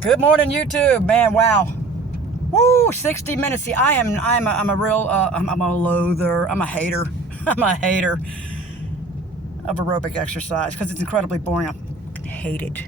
Good morning, YouTube, man. Wow, woo, 60 minutes. See, I'm a real, I'm a loather. I'm a hater. I'm a hater of aerobic exercise because it's incredibly boring. I hate it.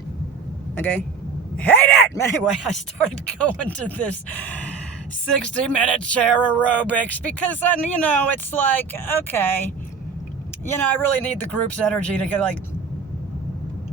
Okay, hate it. Anyway, I started going to this 60-minute chair aerobics because then it's like, okay, I really need the group's energy to get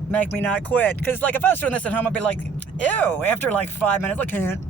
make me not quit. Because if I was doing this at home, I'd be like, ew, after 5 minutes, I can't.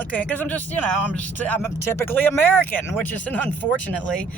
Okay, because I'm typically American, which is, unfortunately,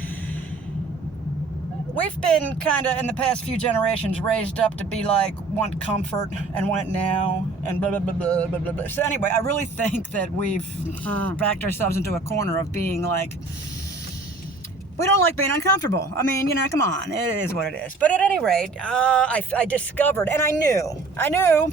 we've been kind of, in the past few generations, raised up to be want comfort and want it now, and blah, blah, blah, blah, blah, blah, blah. So anyway, I really think that we've backed ourselves into a corner of being we don't like being uncomfortable. I mean, come on, it is what it is. But at any rate, I discovered, and I knew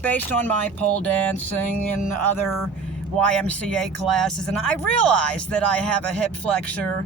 based on my pole dancing and other YMCA classes, and I realized that I have a hip flexor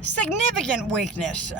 significant weakness.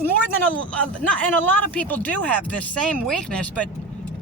More than and a lot of people do have this same weakness, but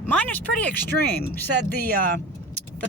mine is pretty extreme, said the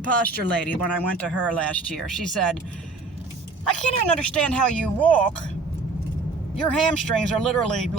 posture lady when I went to her last year. She said, I can't even understand how you walk. Your hamstrings are literally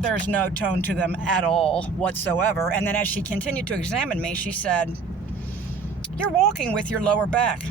there's no tone to them at all whatsoever. And then as she continued to examine me, she said, you're walking with your lower back.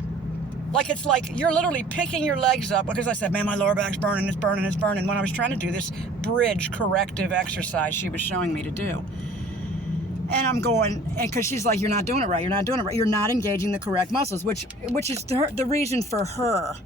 It's you're literally picking your legs up, because I said, man, my lower back's burning, it's burning, it's burning, when I was trying to do this bridge corrective exercise she was showing me to do. And I'm going, and because she's like, you're not doing it right, you're not engaging the correct muscles, which is the reason for her.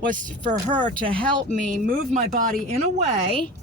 Was for her to help me move my body in a way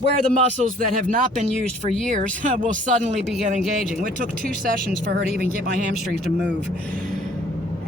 where the muscles that have not been used for years will suddenly begin engaging. It took 2 sessions for her to even get my hamstrings to move.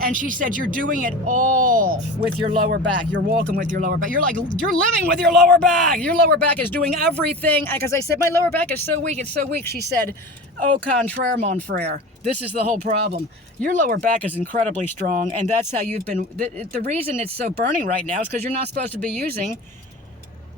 And she said, you're doing it all with your lower back. You're walking with your lower back. You're living with your lower back. Your lower back is doing everything. Because I said, my lower back is so weak, it's so weak. She said, au contraire, mon frère. This is the whole problem. Your lower back is incredibly strong, and that's how you've been. The reason it's so burning right now is because you're not supposed to be using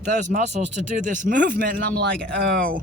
those muscles to do this movement. And I'm like, oh,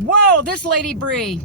whoa, this lady Bree,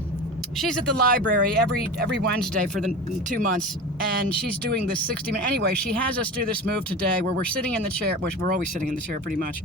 she's at the library every Wednesday for the 2 months, and she's doing this 60-minute. Anyway, she has us do this move today where we're sitting in the chair, which we're always sitting in the chair pretty much.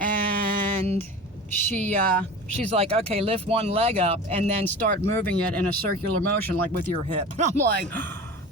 And she's like, okay, lift one leg up and then start moving it in a circular motion, with your hip. And I'm like,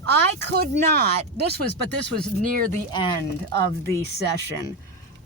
I could not. This was near the end of the session.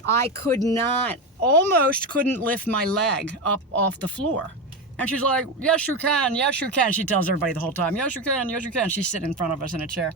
I could not, almost couldn't lift my leg up off the floor. And she's like, yes, you can. Yes, you can. She tells everybody the whole time, yes, you can. Yes, you can. She's sitting in front of us in a chair.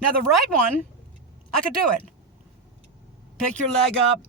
Now, the right one, I could do it. Pick your leg up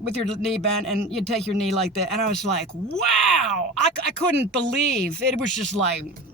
with your knee bent, and you take your knee like that. And I was like, wow. I couldn't believe. It was just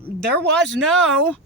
there was no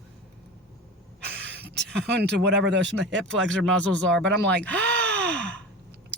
tone to whatever those hip flexor muscles are. But I'm like,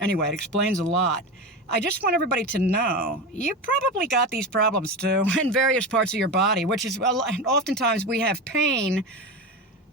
anyway, it explains a lot. I just want everybody to know, you probably got these problems too in various parts of your body, which is, oftentimes we have pain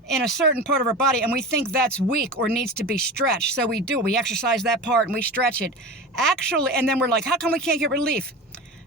in a certain part of our body and we think that's weak or needs to be stretched. So we exercise that part and we stretch it. Actually, and then we're like, how come we can't get relief?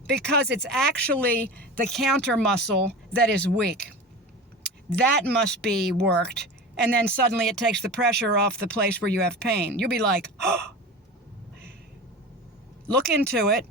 Because it's actually the counter muscle that is weak. That must be worked. And then suddenly it takes the pressure off the place where you have pain. You'll be like, oh. Look into it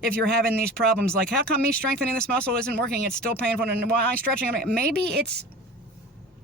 if you're having these problems. How come me strengthening this muscle isn't working? It's still painful. And why am I stretching? Maybe it's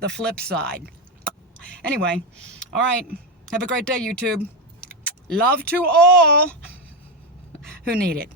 the flip side. Anyway, all right. Have a great day, YouTube. Love to all who need it.